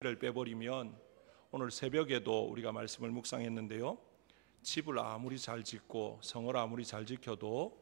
를 빼버리면 오늘 새벽에도 우리가 말씀을 묵상했는데요, 집을 아무리 잘 짓고 성을 아무리 잘 지켜도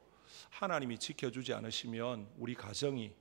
하나님이 지켜주지 않으시면 우리 가정이,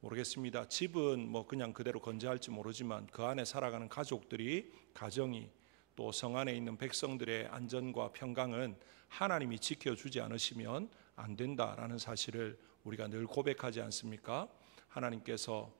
모르겠습니다, 집은 뭐 그냥 그대로 건재할지 모르지만 그 안에 살아가는 가족들이, 가정이, 또 성 안에 있는 백성들의 안전과 평강은 하나님이 지켜주지 않으시면 안 된다라는 사실을 우리가 늘 고백하지 않습니까? 하나님께서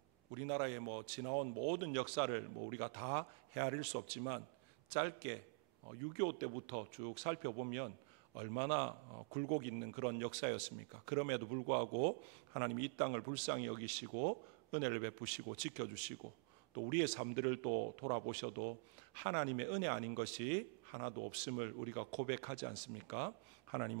우리나라의 지나온 모든 역사를 우리가 다 헤아릴 수 없지만 짧게 6.25 때부터 쭉 살펴보면 얼마나 굴곡 있는 그런 역사였습니까? 그럼에도 불구하고 하나님이 이 땅을 불쌍히 여기시고 은혜를 베푸시고 지켜주시고, 또 우리의 삶들을 또 돌아보셔도 하나님의 은혜 아닌 것이 하나도 없음을 우리가 고백하지 않습니까? 하나님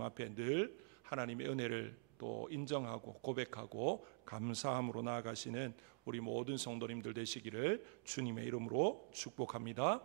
앞에 늘 하나님의 은혜를 또 인정하고 고백하고 감사함으로 나아가시는 우리 모든 성도님들 되시기를 주님의 이름으로 축복합니다.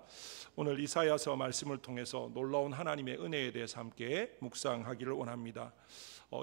오늘 이사야서 말씀을 통해서 놀라운 하나님의 은혜에 대해서 함께 묵상하기를 원합니다.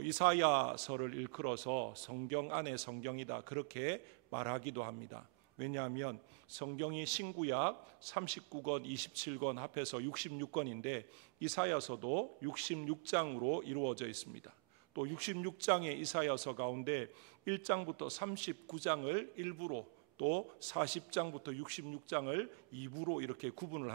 이사야서를 일컬어서 성경 안에 성경이다, 그렇게 말하기도 합니다. 왜냐하면 성경이 신구약 39권 27권 합해서 66권인데 이사야서도 66장으로 이루어져 있습니다. 또 66장의 이사야서 가운데 1장부터 39장을 일부로, 또 40장부터 66장을 2부로 이렇게 구분을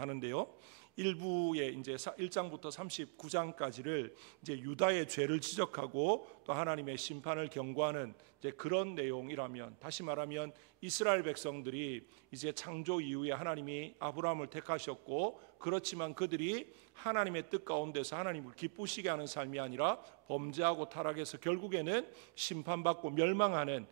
하는데요, 일부의 이제 1장부터 39장까지를 이제 유다의 죄를 지적하고 또 하나님의 심판을 경고하는 이제 그런 내용이라면, 다시 말하면 이스라엘 백성들이 이제 창조 이후에 하나님이 아브라함을 택하셨고, 그렇지만 그들이 하나님의 뜻 가운데서 하나님을 기쁘시게 하는 삶이 아니라 범죄하고 타락해서 결국에는 심판받고 멸망하는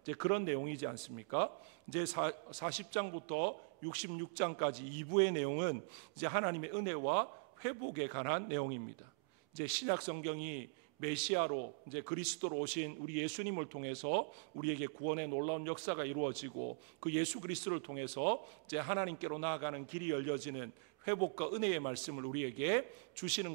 이제 그런 내용이지 않습니까? 이제 40장부터 66장까지 2부의 내용은 이제 하나님의 은혜와 회복에 관한 내용입니다. 이제 신약 성경이 메시아로 이제 그리스도로 오신 우리 예수님을 통해서 우리에게 구원의 놀라운 역사가 이루어지고, 그 예수 그리스도를 통해서 이제 하나님께로 나아가는 길이 열려지는 회복과 은혜의 말씀을 우리에게 주시는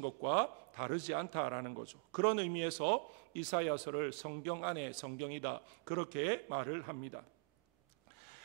것과 다르지 않다라는 거죠. 그런 의미에서 이사야서를 성경 안에 성경이다, 그렇게 말을 합니다.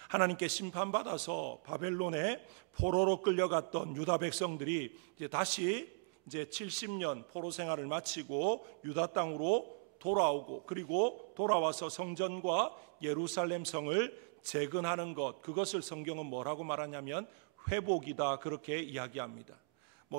하나님께 심판받아서 바벨론에 포로로 끌려갔던 유다 백성들이 이제 다시 이제 70년 포로 생활을 마치고 유다 땅으로 돌아오고, 그리고 돌아와서 성전과 예루살렘 성을 재건하는 것, 그것을 성경은 뭐라고 말하냐면 회복이다, 그렇게 이야기합니다.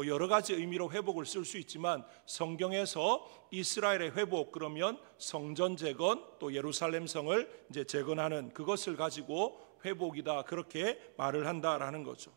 여러 가지 의미로 회복을 쓸 수 있지만 성경에서 이스라엘의 회복, 그러면 성전 재건, 또 예루살렘 성을 이제 재건하는 그것을 가지고 회복이다, 그렇게 말을 한다라는 거죠.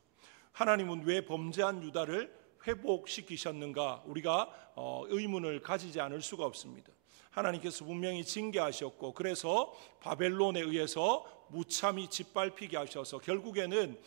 하나님은 왜 범죄한 유다를 회복시키셨는가? 우리가 의문을 가지지 않을 수가 없습니다. 하나님께서 분명히 징계하셨고, 그래서 바벨론에 의해서 무참히 짓밟히게 하셔서 결국에는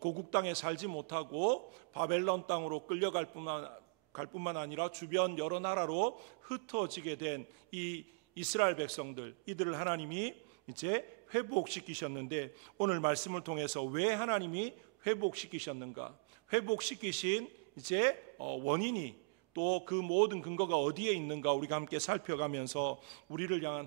고국 땅에 살지 못하고 바벨론 땅으로 끌려갈 뿐만 아니라 주변 여러 나라로 흩어지게 된 이 이스라엘 백성들, 이들을 하나님이 이제 회복시키셨는데, 오늘 말씀을 통해서 왜 하나님이 회복시키셨는가? 회복시키신 이제 원인이, 또 그 모든 근거가 어디에 있는가 우리가 함께 살펴가면서 우리를 향한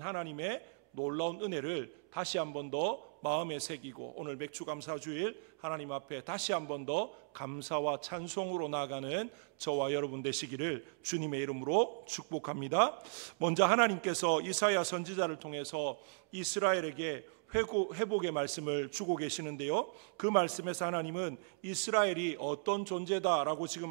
하나님의 놀라운 은혜를 다시 한 번 더 마음에 새기고, 오늘 맥주감사주일 하나님 앞에 다시 한 번 더 감사와 찬송으로 나아가는 저와 여러분 되시기를 주님의 이름으로 축복합니다. 먼저 하나님께서 이사야 선지자를 통해서 이스라엘에게 회복의 말씀을 주고 계시는데요, 그 말씀에서 하나님은 이스라엘이 어떤 존재다라고 지금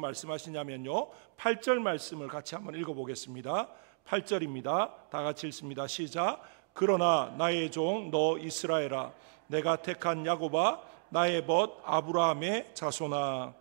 말씀하시냐면요, 8절 말씀을 같이 한번 읽어보겠습니다. 8절입니다. 다 같이 읽습니다. 시작. 그러나 나의 종 너 이스라엘아, 내가 택한 야곱아, 나의 벗 아브라함의 자손아.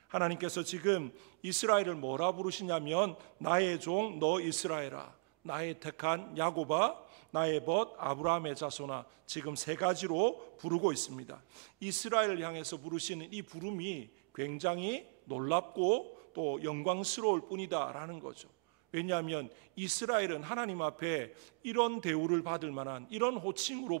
하나님께서 지금 이스라엘을 뭐라 부르시냐면 나의 종 너 이스라엘아, 나의 택한 야곱아, 나의 벗 아브라함의 자손아, 지금 세 가지로 부르고 있습니다. 이스라엘을 향해서 부르시는 이 부름이 굉장히 놀랍고 또 영광스러울 뿐이다 라는 거죠. 왜냐하면 이스라엘은 하나님 앞에 이런 대우를 받을 만한, 이런 호칭으로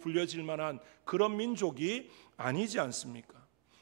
불려질 만한 그런 민족이 아니지 않습니까?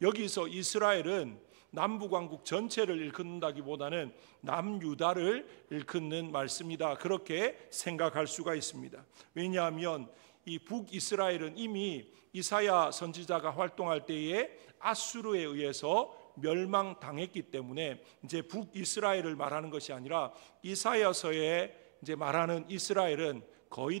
여기서 이스라엘은 남북왕국 전체를 일컫는다기보다는 남유다를 일컫는 말씀이다, 그렇게 생각할 수가 있습니다. 왜냐하면 이 북이스라엘은 이미 이사야 선지자가 활동할 때에 아수르에 의해서 멸망당했기 때문에 이제 북이스라엘을 말하는 것이 아니라 이사야서에 이제 말하는 이스라엘은 거의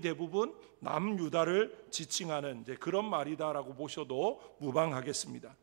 대부분 남유다를 지칭하는 이제 그런 말이다라고 보셔도 무방하겠습니다.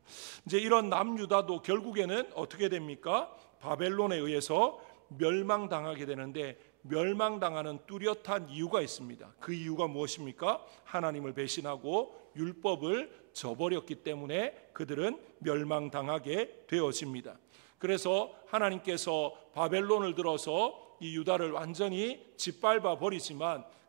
이제 이런 남유다도 결국에는 어떻게 됩니까? 바벨론에 의해서 멸망당하게 되는데, 멸망당하는 뚜렷한 이유가 있습니다. 그 이유가 무엇입니까? 하나님을 배신하고 율법을 저버렸기 때문에 그들은 멸망당하게 되어집니다. 그래서 하나님께서 바벨론을 들어서 이 유다를 완전히 짓밟아 버리지만,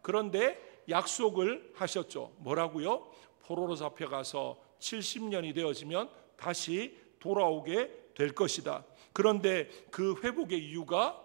그런데 약속을 하셨죠. 뭐라고요? 포로로 잡혀가서 70년이 되어지면 다시 돌아오게 될 것이다. 그런데 그 회복의 이유가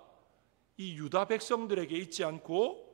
이 유다 백성들에게 있지 않고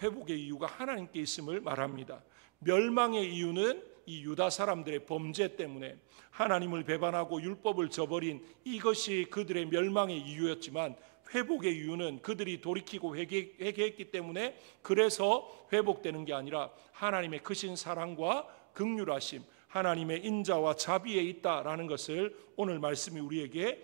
회복의 이유가 하나님께 있음을 말합니다. 멸망의 이유는 이 유다 사람들의 범죄 때문에 하나님을 배반하고 율법을 저버린 이것이 그들의 멸망의 이유였지만, 회복의 이유는 그들이 돌이키고 회개했기 때문에 그래서 회복되는 게 아니라 하나님의 크신 사랑과 긍휼하심, 하나님의 인자와 자비에 있다라는 것을 오늘 말씀이 우리에게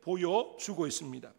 보여주고 있습니다.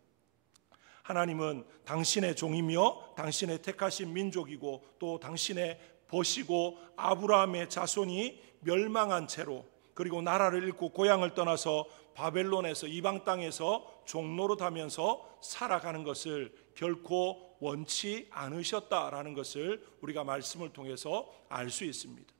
하나님은 당신의 종이며 당신의 택하신 민족이고 또 당신의 벗이고 아브라함의 자손이 멸망한 채로, 그리고 나라를 잃고 고향을 떠나서 바벨론에서 이방 땅에서 종노릇하면서 살아가는 것을 결코 원치 않으셨다라는 것을 우리가 말씀을 통해서 알 수 있습니다.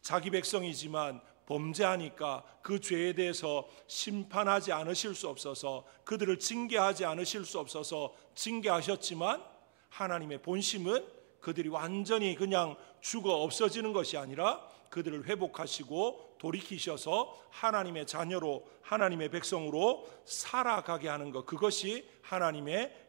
자기 백성이지만 범죄하니까 그 죄에 대해서 심판하지 않으실 수 없어서, 그들을 징계하지 않으실 수 없어서 징계하셨지만, 하나님의 본심은 그들이 완전히 그냥 죽어 없어지는 것이 아니라 그들을 회복하시고 돌이키셔서 하나님의 자녀로, 하나님의 백성으로 살아가게 하는 것, 그것이 하나님의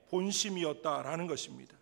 본심이었다라는 것입니다.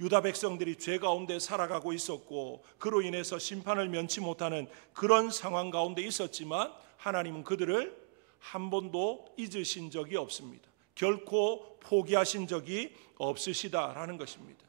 유다 백성들이 죄 가운데 살아가고 있었고 그로 인해서 심판을 면치 못하는 그런 상황 가운데 있었지만, 하나님은 그들을 한 번도 잊으신 적이 없습니다. 결코 포기하신 적이 없으시다라는 것입니다.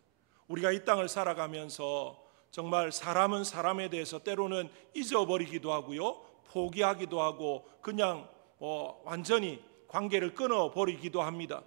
우리가 이 땅을 살아가면서 정말 사람은 사람에 대해서 때로는 잊어버리기도 하고요, 포기하기도 하고 그냥 완전히 관계를 끊어버리기도 합니다.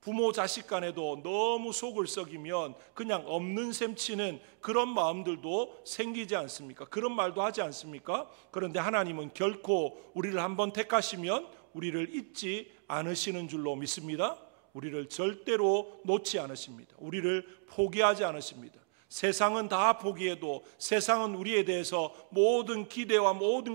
부모 자식 간에도 너무 속을 썩이면 그냥 없는 셈 치는 그런 마음들도 생기지 않습니까? 그런 말도 하지 않습니까? 그런데 하나님은 결코 우리를 한번 택하시면 우리를 잊지 않으시는 줄로 믿습니다. 우리를 절대로 놓지 않으십니다. 우리를 포기하지 않으십니다. 세상은 다 포기해도, 세상은 우리에 대해서 모든 기대와 모든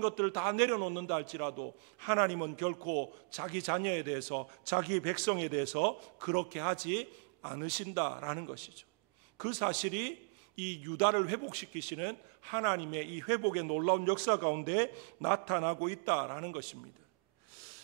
것들을 다 내려놓는다 할지라도 하나님은 결코 자기 자녀에 대해서, 자기 백성에 대해서 그렇게 하지 않으신다라는 것이죠. 그 사실이 이 유다를 회복시키시는 하나님의 이 회복의 놀라운 역사 가운데 나타나고 있다라는 것입니다.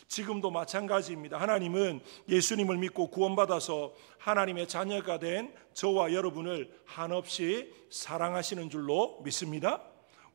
지금도 마찬가지입니다. 하나님은 예수님을 믿고 구원받아서 하나님의 자녀가 된 저와 여러분을 한없이 사랑하시는 줄로 믿습니다.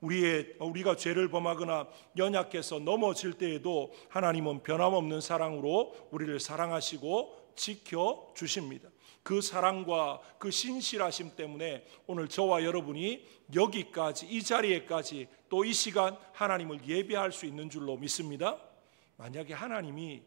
우리가 죄를 범하거나 연약해서 넘어질 때에도 하나님은 변함없는 사랑으로 우리를 사랑하시고 지켜주십니다. 그 사랑과 그 신실하심 때문에 오늘 저와 여러분이 여기까지, 이 자리에까지, 또 이 시간 하나님을 예배할 수 있는 줄로 믿습니다. 만약에 하나님이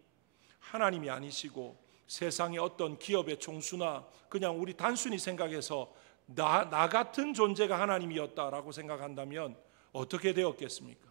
아니시고 세상의 어떤 기업의 총수나 그냥 우리 단순히 생각해서 나 같은 존재가 하나님이었다라고 생각한다면 어떻게 되었겠습니까?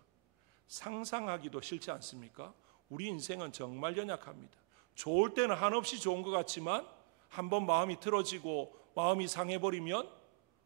상상하기도 싫지 않습니까? 우리 인생은 정말 연약합니다. 좋을 때는 한없이 좋은 것 같지만 한번 마음이 틀어지고 마음이 상해버리면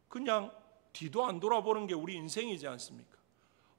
그냥 뒤도 안 돌아보는 게 우리 인생이지 않습니까?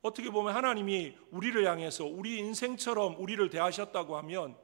어떻게 보면 하나님이 우리를 향해서 우리 인생처럼 우리를 대하셨다고 하면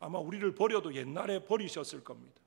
아마 우리를 버려도 옛날에 버리셨을 겁니다.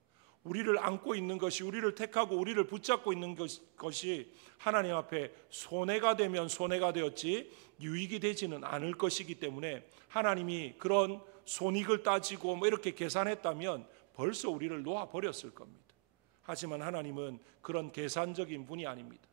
우리를 안고 있는 것이, 우리를 택하고 우리를 붙잡고 있는 것이 하나님 앞에 손해가 되면 손해가 되었지 유익이 되지는 않을 것이기 때문에 하나님이 그런 손익을 따지고 이렇게 계산했다면 벌써 우리를 놓아버렸을 겁니다. 하지만 하나님은 그런 계산적인 분이 아닙니다.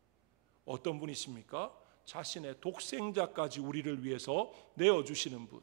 어떤 분이십니까? 자신의 독생자까지 우리를 위해서 내어주시는 분.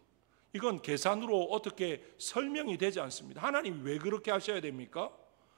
이건 계산으로 어떻게 설명이 되지 않습니다. 하나님이 왜 그렇게 하셔야 됩니까?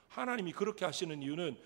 하나님이 그렇게 하시는 이유는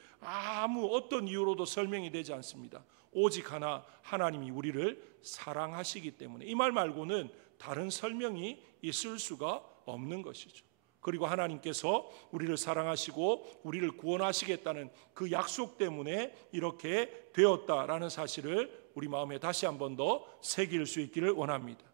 어떤 이유로도 설명이 되지 않습니다. 오직 하나, 하나님이 우리를 사랑하시기 때문에. 이 말 말고는 다른 설명이 있을 수가 없는 것이죠. 그리고 하나님께서 우리를 사랑하시고 우리를 구원하시겠다는 그 약속 때문에 이렇게 되었다라는 사실을 우리 마음에 다시 한 번 더 새길 수 있기를 원합니다.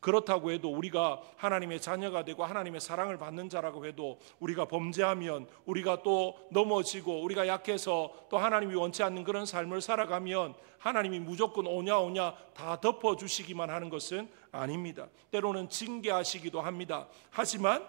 그렇다고 해도 우리가 하나님의 자녀가 되고 하나님의 사랑을 받는 자라고 해도 우리가 범죄하면, 우리가 또 넘어지고, 우리가 약해서 또 하나님이 원치 않는 그런 삶을 살아가면 하나님이 무조건 오냐 다 덮어주시기만 하는 것은 아닙니다. 때로는 징계하시기도 합니다. 하지만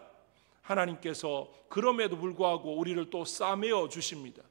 하나님께서 그럼에도 불구하고 우리를 또 싸매어 주십니다.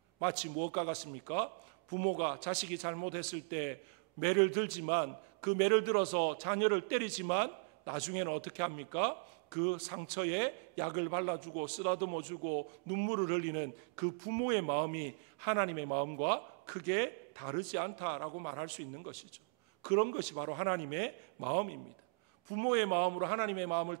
마치 무엇과 같습니까? 부모가 자식이 잘못했을 때 매를 들지만, 그 매를 들어서 자녀를 때리지만 나중에는 어떻게 합니까? 그 상처에 약을 발라주고 쓰다듬어주고 눈물을 흘리는 그 부모의 마음이 하나님의 마음과 크게 다르지 않다라고 말할 수 있는 것이죠. 그런 것이 바로 하나님의 마음입니다. 부모의 마음으로 하나님의 마음을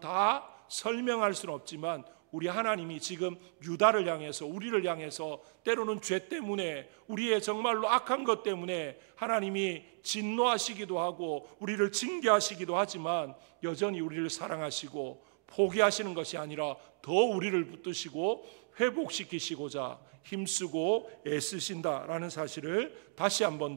다 설명할 수는 없지만 우리 하나님이 지금 유다를 향해서, 우리를 향해서 때로는 죄 때문에, 우리의 정말로 악한 것 때문에 하나님이 진노하시기도 하고 우리를 징계하시기도 하지만 여전히 우리를 사랑하시고 포기하시는 것이 아니라 더 우리를 붙드시고 회복시키시고자 힘쓰고 애쓰신다라는 사실을 다시 한 번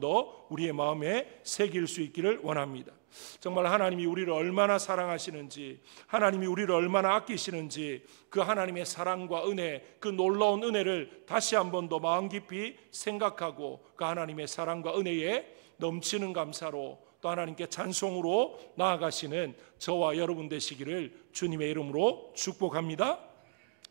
더 우리의 마음에 새길 수 있기를 원합니다. 정말 하나님이 우리를 얼마나 사랑하시는지, 하나님이 우리를 얼마나 아끼시는지, 그 하나님의 사랑과 은혜, 그 놀라운 은혜를 다시 한 번 더 마음 깊이 생각하고 그 하나님의 사랑과 은혜에 넘치는 감사로 또 하나님께 찬송으로 나아가시는 저와 여러분 되시기를 주님의 이름으로 축복합니다.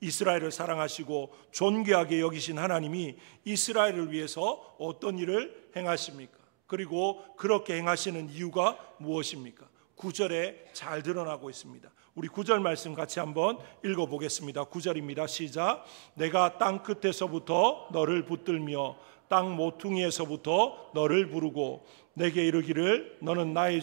이스라엘을 사랑하시고 존귀하게 여기신 하나님이 이스라엘을 위해서 어떤 일을 행하십니까? 그리고 그렇게 행하시는 이유가 무엇입니까? 9절에 잘 드러나고 있습니다. 우리 9절 말씀 같이 한번 읽어보겠습니다. 9절입니다. 시작. 내가 땅 끝에서부터 너를 붙들며 땅 모퉁이에서부터 너를 부르고 내게 이르기를 너는 나의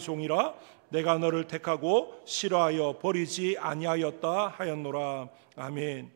종이라 내가 너를 택하고 싫어하여 버리지 아니하였다 하였노라. 아멘.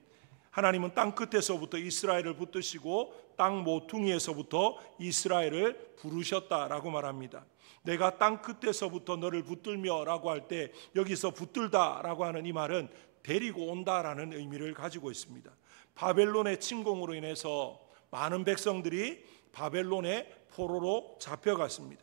하나님은 땅 끝에서부터 이스라엘을 붙드시고 땅 모퉁이에서부터 이스라엘을 부르셨다라고 말합니다. 내가 땅 끝에서부터 너를 붙들며 라고 할 때 여기서 붙들다라고 하는 이 말은 데리고 온다라는 의미를 가지고 있습니다. 바벨론의 침공으로 인해서 많은 백성들이 바벨론의 포로로 잡혀갔습니다.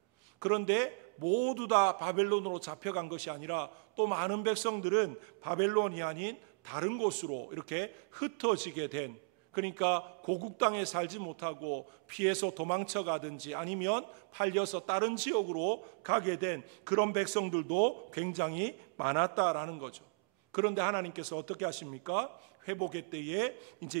그런데 모두 다 바벨론으로 잡혀간 것이 아니라 또 많은 백성들은 바벨론이 아닌 다른 곳으로 이렇게 흩어지게 된, 그러니까 고국 땅에 살지 못하고 피해서 도망쳐 가든지 아니면 팔려서 다른 지역으로 가게 된 그런 백성들도 굉장히 많았다라는 거죠. 그런데 하나님께서 어떻게 하십니까? 회복의 때에 이제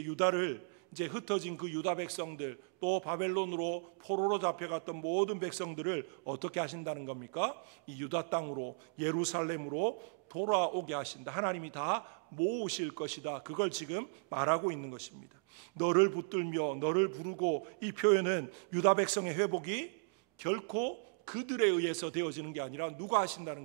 유다를, 이제 흩어진 그 유다 백성들, 또 바벨론으로 포로로 잡혀갔던 모든 백성들을 어떻게 하신다는 겁니까? 이 유다 땅으로, 예루살렘으로 돌아오게 하신다. 하나님이 다 모으실 것이다. 그걸 지금 말하고 있는 것입니다. 너를 붙들며 너를 부르고, 이 표현은 유다 백성의 회복이 결코 그들에 의해서 되어지는 게 아니라 누가 하신다는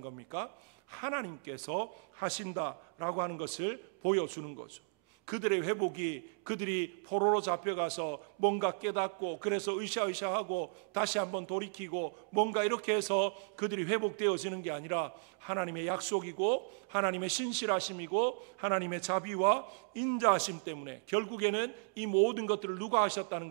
겁니까? 하나님께서 하신다라고 하는 것을 보여주는 거죠. 그들의 회복이, 그들이 포로로 잡혀가서 뭔가 깨닫고 그래서 으쌰으쌰하고 다시 한번 돌이키고 뭔가 이렇게 해서 그들이 회복되어지는 게 아니라 하나님의 약속이고 하나님의 신실하심이고 하나님의 자비와 인자하심 때문에 결국에는 이 모든 것들을 누가 하셨다는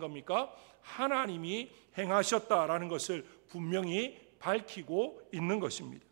겁니까? 하나님이 행하셨다라는 것을 분명히 밝히고 있는 것입니다.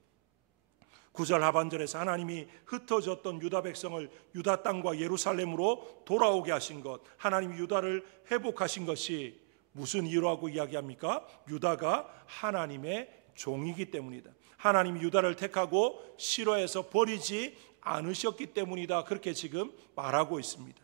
9절 하반절에서 하나님이 흩어졌던 유다 백성을 유다 땅과 예루살렘으로 돌아오게 하신 것, 하나님이 유다를 회복하신 것이 무슨 이유라고 이야기합니까? 유다가 하나님의 종이기 때문이다. 하나님이 유다를 택하고 싫어해서 버리지 않으셨기 때문이다. 그렇게 지금 말하고 있습니다.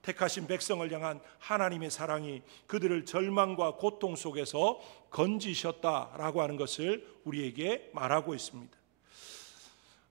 택하신 백성을 향한 하나님의 사랑이 그들을 절망과 고통 속에서 건지셨다라고 하는 것을 우리에게 말하고 있습니다.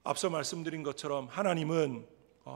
앞서 말씀드린 것처럼 하나님은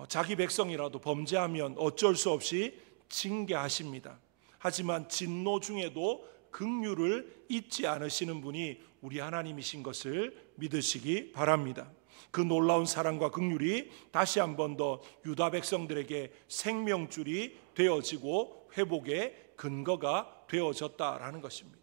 자기 백성이라도 범죄하면 어쩔 수 없이 징계하십니다. 하지만 진노 중에도 긍휼을 잊지 않으시는 분이 우리 하나님이신 것을 믿으시기 바랍니다. 그 놀라운 사랑과 긍휼이 다시 한 번 더 유다 백성들에게 생명줄이 되어지고 회복의 근거가 되어졌다라는 것입니다.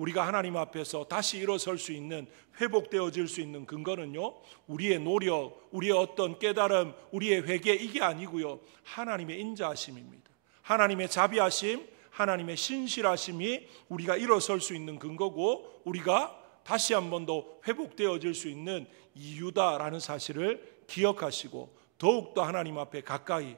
우리가 하나님 앞에서 다시 일어설 수 있는, 회복되어질 수 있는 근거는요, 우리의 노력, 우리의 어떤 깨달음, 우리의 회개, 이게 아니고요, 하나님의 인자하심입니다. 하나님의 자비하심, 하나님의 신실하심이 우리가 일어설 수 있는 근거고, 우리가 다시 한 번 더 회복되어질 수 있는 이유다라는 사실을 기억하시고, 더욱더 하나님 앞에 가까이,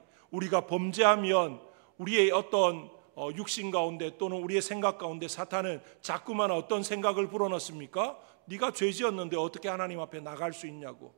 우리가 범죄하면 우리의 어떤 육신 가운데 또는 우리의 생각 가운데 사탄은 자꾸만 어떤 생각을 불어넣습니까? 네가 죄 지었는데 어떻게 하나님 앞에 나갈 수 있냐고,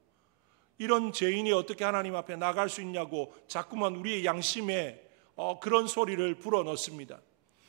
이런 죄인이 어떻게 하나님 앞에 나갈 수 있냐고 자꾸만 우리의 양심에 그런 소리를 불어넣습니다.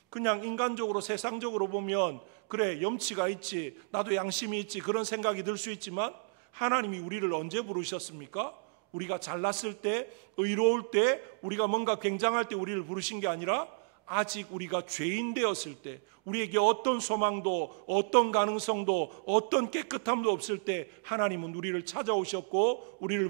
그냥 인간적으로, 세상적으로 보면 그래, 염치가 있지, 나도 양심이 있지, 그런 생각이 들 수 있지만, 하나님이 우리를 언제 부르셨습니까? 우리가 잘났을 때, 의로울 때, 우리가 뭔가 굉장할 때 우리를 부르신 게 아니라, 아직 우리가 죄인 되었을 때, 우리에게 어떤 소망도, 어떤 가능성도, 어떤 깨끗함도 없을 때 하나님은 우리를 찾아오셨고 우리를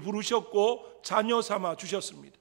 부르셨고 자녀 삼아 주셨습니다.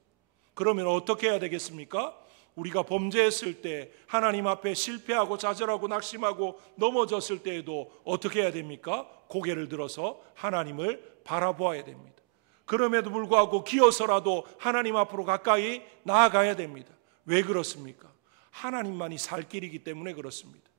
그러면 어떻게 해야 되겠습니까? 우리가 범죄했을 때, 하나님 앞에 실패하고 좌절하고 낙심하고 넘어졌을 때에도 어떻게 해야 됩니까? 고개를 들어서 하나님을 바라보아야 됩니다. 그럼에도 불구하고 기어서라도 하나님 앞으로 가까이 나아가야 됩니다. 왜 그렇습니까? 하나님만이 살 길이기 때문에 그렇습니다.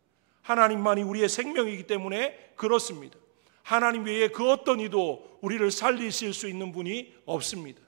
하나님만이 우리의 생명이기 때문에 그렇습니다. 하나님 외에 그 어떤 이도 우리를 살리실 수 있는 분이 없습니다.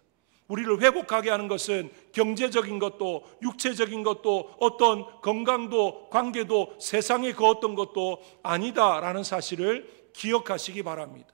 우리를 회복하게 하는 것은 경제적인 것도, 육체적인 것도, 어떤 건강도, 관계도, 세상의 그 어떤 것도 아니다라는 사실을 기억하시기 바랍니다.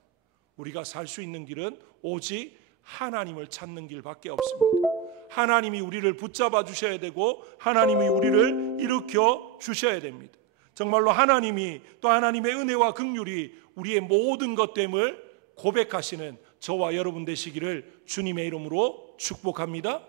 우리가 살 수 있는 길은 오직 하나님을 찾는 길밖에 없습니다. 하나님이 우리를 붙잡아 주셔야 되고, 하나님이 우리를 일으켜 주셔야 됩니다. 정말로 하나님이, 또 하나님의 은혜와 긍휼이 우리의 모든 것됨을 고백하시는 저와 여러분 되시기를 주님의 이름으로 축복합니다.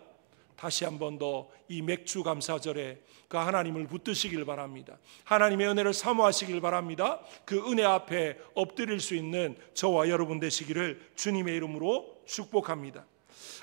다시 한 번 더 이 맥주 감사절에 그 하나님을 붙드시길 바랍니다. 하나님의 은혜를 사모하시길 바랍니다. 그 은혜 앞에 엎드릴 수 있는 저와 여러분 되시기를 주님의 이름으로 축복합니다.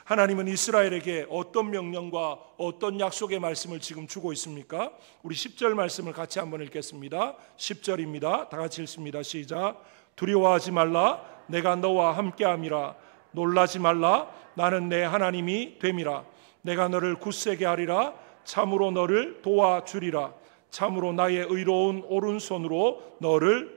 하나님은 이스라엘에게 어떤 명령과 어떤 약속의 말씀을 지금 주고 있습니까? 우리 10절 말씀을 같이 한번 읽겠습니다. 10절입니다. 다 같이 읽습니다. 시작. 두려워하지 말라, 내가 너와 함께함이라. 놀라지 말라, 나는 내 하나님이 됨이라. 내가 너를 굳세게 하리라. 참으로 너를 도와주리라. 참으로 나의 의로운 오른손으로 너를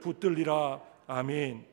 붙들리라. 아멘.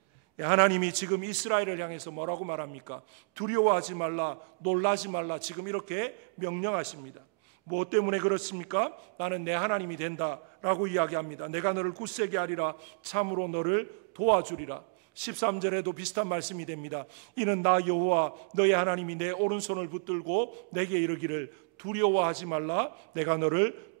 하나님이 지금 이스라엘을 향해서 뭐라고 말합니까? 두려워하지 말라, 놀라지 말라, 지금 이렇게 명령하십니다. 무엇 때문에 그렇습니까? 나는 내 하나님이 된다라고 이야기합니다. 내가 너를 굳세게 하리라. 참으로 너를 도와주리라. 13절에도 비슷한 말씀이 됩니다. 이는 나 여호와 너의 하나님이 내 오른손을 붙들고 내게 이르기를 두려워하지 말라, 내가 너를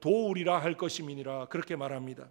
도우리라 할 것임이니라. 그렇게 말합니다.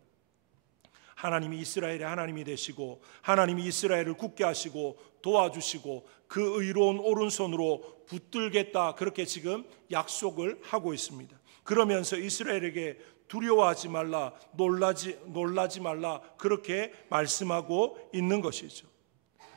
하나님이 이스라엘의 하나님이 되시고, 하나님이 이스라엘을 굳게 하시고 도와주시고 그 의로운 오른손으로 붙들겠다, 그렇게 지금 약속을 하고 있습니다. 그러면서 이스라엘에게 두려워하지 말라, 놀라지 말라, 그렇게 말씀하고 있는 것이죠.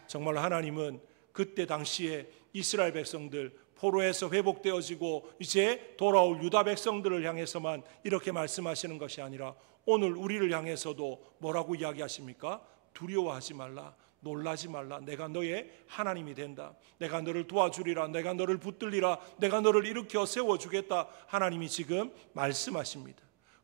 정말 하나님은 그때 당시에 이스라엘 백성들, 포로에서 회복되어지고 이제 돌아올 유다 백성들을 향해서만 이렇게 말씀하시는 것이 아니라 오늘 우리를 향해서도 뭐라고 이야기하십니까? 두려워하지 말라, 놀라지 말라, 내가 너의 하나님이 된다, 내가 너를 도와주리라, 내가 너를 붙들리라, 내가 너를 일으켜 세워주겠다, 하나님이 지금 말씀하십니다.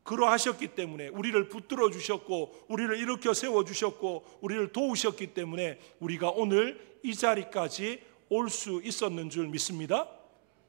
그러하셨기 때문에 우리를 붙들어 주셨고 우리를 일으켜 세워주셨고 우리를 도우셨기 때문에 우리가 오늘 이 자리까지 올 수 있었는 줄 믿습니다.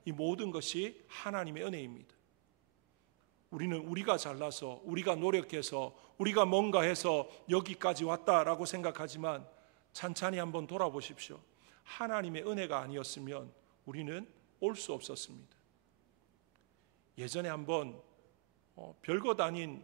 이 모든 것이 하나님의 은혜입니다. 우리는 우리가 잘나서, 우리가 노력해서, 우리가 뭔가 해서 여기까지 왔다라고 생각하지만 찬찬히 한번 돌아보십시오. 하나님의 은혜가 아니었으면 우리는 올 수 없었습니다. 예전에 한번 별것 아닌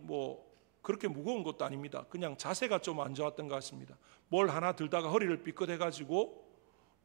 그렇게 무거운 것도 아닙니다. 그냥 자세가 좀 안 좋았던 것 같습니다. 뭘 하나 들다가 허리를 삐끗해가지고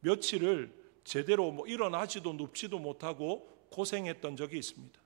며칠을 제대로 일어나지도 눕지도 못하고 고생했던 적이 있습니다.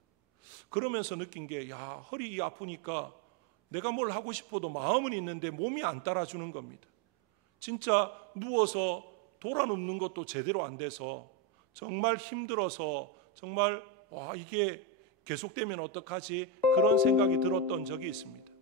그러면서 느낀 게, 허리 아프니까 내가 뭘 하고 싶어도 마음은 있는데 몸이 안 따라주는 겁니다. 진짜 누워서 돌아 눕는 것도 제대로 안 돼서 정말 힘들어서 정말 이게 계속되면 어떡하지? 그런 생각이 들었던 적이 있습니다.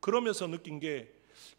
그러면서 느낀 게,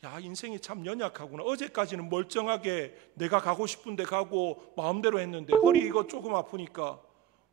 야, 인생이 참 연약하구나. 어제까지는 멀쩡하게 내가 가고 싶은 데 가고 마음대로 했는데 허리 이거 조금 아프니까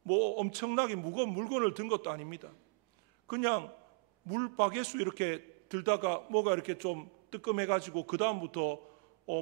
뭐 엄청나게 무거운 물건을 든 것도 아닙니다. 그냥 물바게수 이렇게 들다가 뭐가 이렇게 좀 뜨끔해가지고 그 다음부터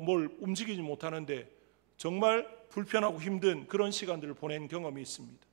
뭘 움직이지 못하는데 정말 불편하고 힘든 그런 시간들을 보낸 경험이 있습니다.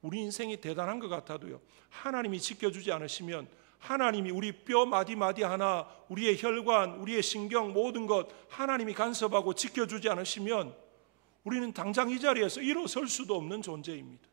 우리 인생이 대단한 것 같아도요, 하나님이 지켜주지 않으시면, 하나님이 우리 뼈 마디마디 하나, 우리의 혈관, 우리의 신경 모든 것 하나님이 간섭하고 지켜주지 않으시면 우리는 당장 이 자리에서 일어설 수도 없는 존재입니다.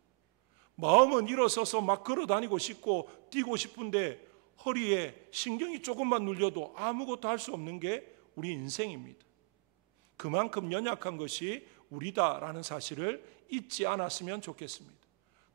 마음은 일어서서 막 걸어다니고 싶고 뛰고 싶은데 허리에 신경이 조금만 눌려도 아무것도 할 수 없는 게 우리 인생입니다. 그만큼 연약한 것이 우리다라는 사실을 잊지 않았으면 좋겠습니다.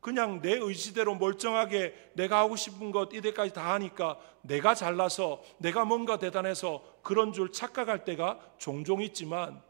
그냥 내 의지대로 멀쩡하게 내가 하고 싶은 것 이때까지 다 하니까 내가 잘나서 내가 뭔가 대단해서 그런 줄 착각할 때가 종종 있지만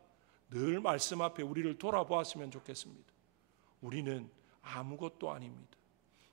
늘 말씀 앞에 우리를 돌아보았으면 좋겠습니다. 우리는 아무것도 아닙니다.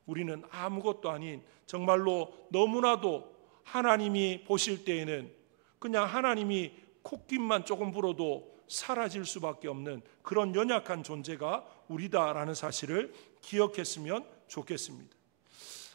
우리는 아무것도 아닌, 정말로 너무나도 하나님이 보실 때에는 그냥 하나님이 콧김만 조금 불어도 사라질 수밖에 없는 그런 연약한 존재가 우리다라는 사실을 기억했으면 좋겠습니다.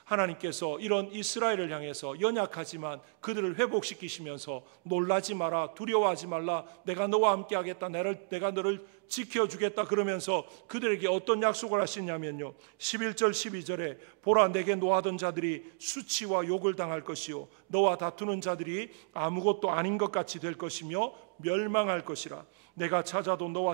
하나님께서 이런 이스라엘을 향해서 연약하지만 그들을 회복시키시면서 놀라지 마라, 두려워하지 말라, 내가 너와 함께 하겠다, 내가 너를 지켜주겠다 그러면서 그들에게 어떤 약속을 하시냐면요, 11절 12절에 보라, 내게 노하던 자들이 수치와 욕을 당할 것이요 너와 다투는 자들이 아무것도 아닌 것 같이 될 것이며 멸망할 것이라. 내가 찾아도 너와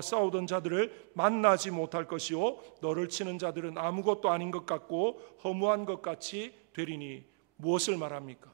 싸우던 자들을 만나지 못할 것이요 너를 치는 자들은 아무것도 아닌 것 같고 허무한 것 같이 되리니. 무엇을 말합니까?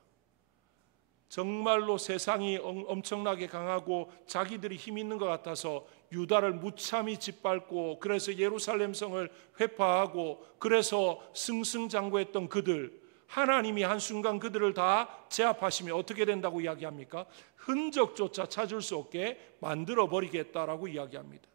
정말로 세상이 엄청나게 강하고 자기들이 힘 있는 것 같아서 유다를 무참히 짓밟고 그래서 예루살렘 성을 회파하고 그래서 승승장구했던 그들, 하나님이 한순간 그들을 다 제압하시면 어떻게 된다고 이야기합니까? 흔적조차 찾을 수 없게 만들어버리겠다라고 이야기합니다.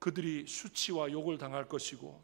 그들이 수치와 욕을 당할 것이고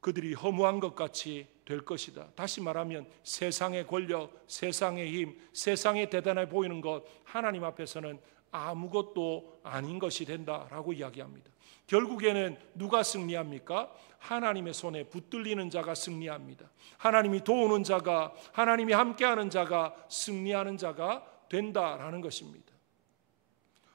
그들이 허무한 것 같이 될 것이다. 다시 말하면 세상의 권력, 세상의 힘, 세상에 대단해 보이는 것 하나님 앞에서는 아무것도 아닌 것이 된다라고 이야기합니다. 결국에는 누가 승리합니까? 하나님의 손에 붙들리는 자가 승리합니다. 하나님이 도우는 자가, 하나님이 함께하는 자가 승리하는 자가 된다라는 것입니다.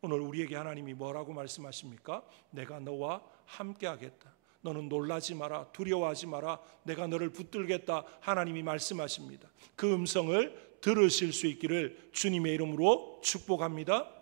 오늘 우리에게 하나님이 뭐라고 말씀하십니까? 내가 너와 함께하겠다. 너는 놀라지 마라, 두려워하지 마라, 내가 너를 붙들겠다. 하나님이 말씀하십니다. 그 음성을 들으실 수 있기를 주님의 이름으로 축복합니다.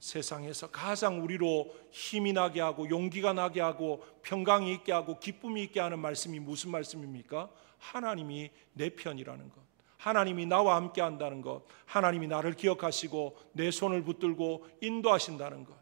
세상에서 가장 우리로 힘이 나게 하고 용기가 나게 하고 평강이 있게 하고 기쁨이 있게 하는 말씀이 무슨 말씀입니까? 하나님이 내 편이라는 것, 하나님이 나와 함께 한다는 것, 하나님이 나를 기억하시고 내 손을 붙들고 인도하신다는 것,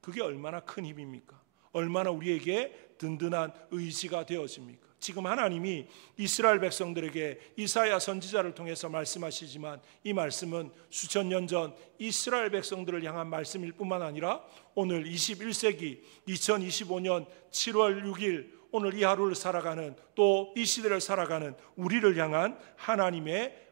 그게 얼마나 큰 힘입니까? 얼마나 우리에게 든든한 의지가 되어집니까? 지금 하나님이 이스라엘 백성들에게 이사야 선지자를 통해서 말씀하시지만 이 말씀은 수천 년 전 이스라엘 백성들을 향한 말씀일 뿐만 아니라 오늘 21세기 2025년 7월 6일 오늘 이 하루를 살아가는, 또 이 시대를 살아가는 우리를 향한 하나님의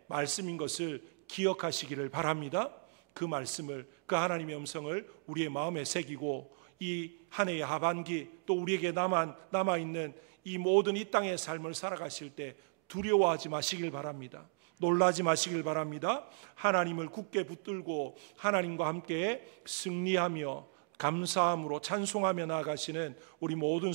말씀인 것을 기억하시기를 바랍니다. 그 말씀을, 그 하나님의 음성을 우리의 마음에 새기고 이 한 해의 하반기 또 우리에게 남아있는 이 모든 이 땅의 삶을 살아가실 때 두려워하지 마시길 바랍니다. 놀라지 마시길 바랍니다. 하나님을 굳게 붙들고 하나님과 함께 승리하며 감사함으로 찬송하며 나아가시는 우리 모든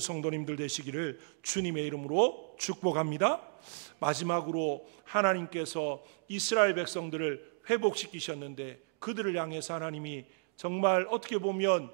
성도님들 되시기를 주님의 이름으로 축복합니다. 마지막으로 하나님께서 이스라엘 백성들을 회복시키셨는데 그들을 향해서 하나님이 정말 어떻게 보면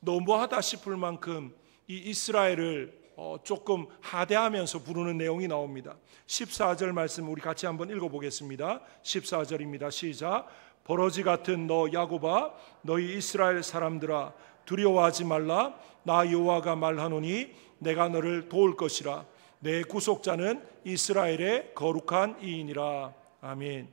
너무하다 싶을 만큼 이 이스라엘을 조금 하대하면서 부르는 내용이 나옵니다. 14절 말씀 우리 같이 한번 읽어보겠습니다. 14절입니다. 시작. 버러지 같은 너 야곱아, 너희 이스라엘 사람들아, 두려워하지 말라. 나 여호와가 말하노니 내가 너를 도울 것이라. 내 구속자는 이스라엘의 거룩한 이인이라. 아멘.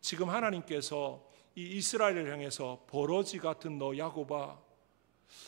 지금 하나님께서 이 이스라엘을 향해서 버러지 같은 너 야곱아,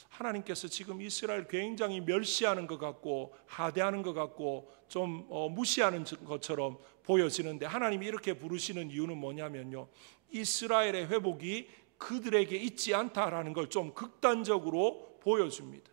하나님께서 지금 이스라엘 굉장히 멸시하는 것 같고 하대하는 것 같고 좀 무시하는 것처럼 보여지는데, 하나님이 이렇게 부르시는 이유는 뭐냐면요, 이스라엘의 회복이 그들에게 있지 않다라는 걸 좀 극단적으로 보여줍니다.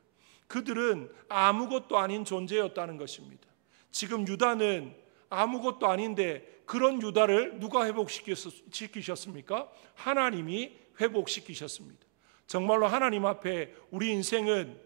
그들은 아무것도 아닌 존재였다는 것입니다. 지금 유다는 아무것도 아닌데 그런 유다를 누가 회복시키셨습니까? 하나님이 회복시키셨습니다. 정말로 하나님 앞에 우리 인생은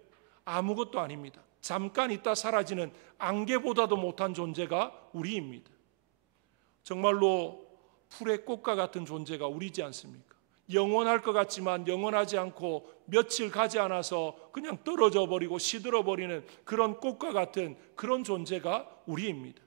아무것도 아닙니다. 잠깐 있다 사라지는 안개보다도 못한 존재가 우리입니다. 정말로 풀의 꽃과 같은 존재가 우리지 않습니까? 영원할 것 같지만 영원하지 않고 며칠 가지 않아서 그냥 떨어져 버리고 시들어 버리는 그런 꽃과 같은 그런 존재가 우리입니다.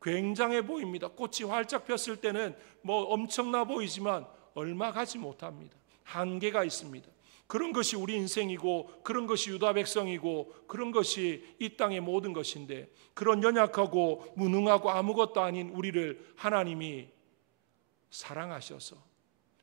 굉장해 보입니다. 꽃이 활짝 폈을 때는 뭐 엄청나 보이지만 얼마 가지 못합니다. 한계가 있습니다. 그런 것이 우리 인생이고, 그런 것이 유다 백성이고, 그런 것이 이 땅의 모든 것인데, 그런 연약하고 무능하고 아무것도 아닌 우리를 하나님이 사랑하셔서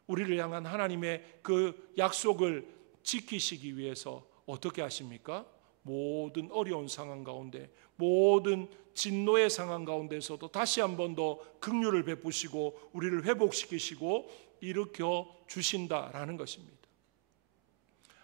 우리를 향한 하나님의 그 약속을 지키시기 위해서 어떻게 하십니까? 모든 어려운 상황 가운데, 모든 진노의 상황 가운데서도 다시 한 번 더 긍휼을 베푸시고 우리를 회복시키시고 일으켜 주신다라는 것입니다.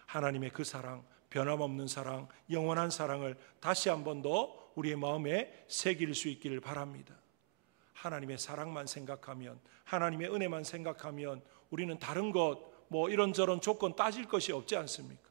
하나님의 그 사랑, 변함없는 사랑, 영원한 사랑을 다시 한 번 더 우리의 마음에 새길 수 있기를 바랍니다. 하나님의 사랑만 생각하면, 하나님의 은혜만 생각하면 우리는 다른 것, 뭐 이런저런 조건 따질 것이 없지 않습니까?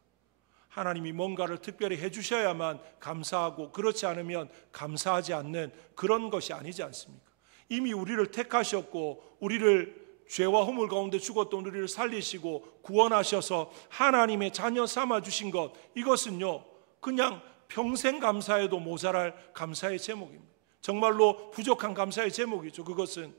하나님이 뭔가를 특별히 해주셔야만 감사하고, 그렇지 않으면 감사하지 않는 그런 것이 아니지 않습니까? 이미 우리를 택하셨고, 우리를 죄와 허물 가운데 죽었던 우리를 살리시고 구원하셔서 하나님의 자녀 삼아주신 것, 이것은요 그냥 평생 감사해도 모자랄 감사의 제목입니다. 정말로 부족한 감사의 제목이죠. 그것은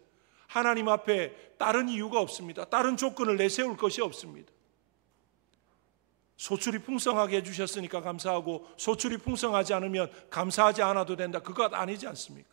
하나님 앞에 다른 이유가 없습니다. 다른 조건을 내세울 것이 없습니다. 소출이 풍성하게 해주셨으니까 감사하고, 소출이 풍성하지 않으면 감사하지 않아도 된다, 그것 아니지 않습니까?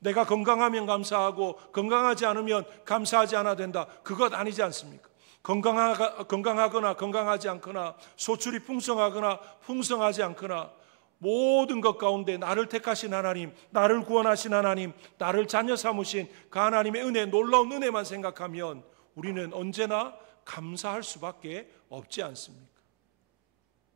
내가 건강하면 감사하고 건강하지 않으면 감사하지 않아도 된다, 그것 아니지 않습니까? 건강하거나 건강하지 않거나, 소출이 풍성하거나 풍성하지 않거나, 모든 것 가운데 나를 택하신 하나님, 나를 구원하신 하나님, 나를 자녀 삼으신 그 하나님의 은혜, 놀라운 은혜만 생각하면 우리는 언제나 감사할 수밖에 없지 않습니까?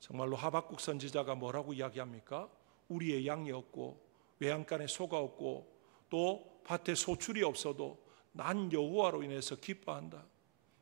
정말로 하박국 선지자가 뭐라고 이야기합니까? 우리의 양이 없고 외양간에 소가 없고 또 밭에 소출이 없어도 난 여호와로 인해서 기뻐한다,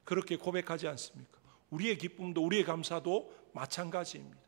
그렇게 고백하지 않습니까? 우리의 기쁨도 우리의 감사도 마찬가지입니다.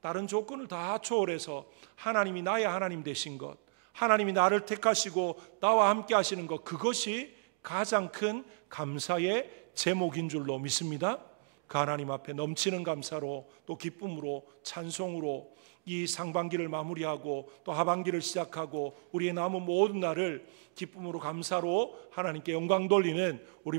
다른 조건을 다 초월해서 하나님이 나의 하나님 되신 것, 하나님이 나를 택하시고 나와 함께 하시는 것, 그것이 가장 큰 감사의 제목인 줄로 믿습니다. 그 하나님 앞에 넘치는 감사로, 또 기쁨으로, 찬송으로 이 상반기를 마무리하고 또 하반기를 시작하고 우리의 남은 모든 날을 기쁨으로, 감사로 하나님께 영광 돌리는 우리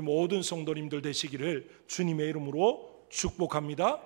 모든 성도님들 되시기를 주님의 이름으로 축복합니다.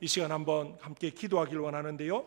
이 시간 한번 함께 기도하길 원하는데요.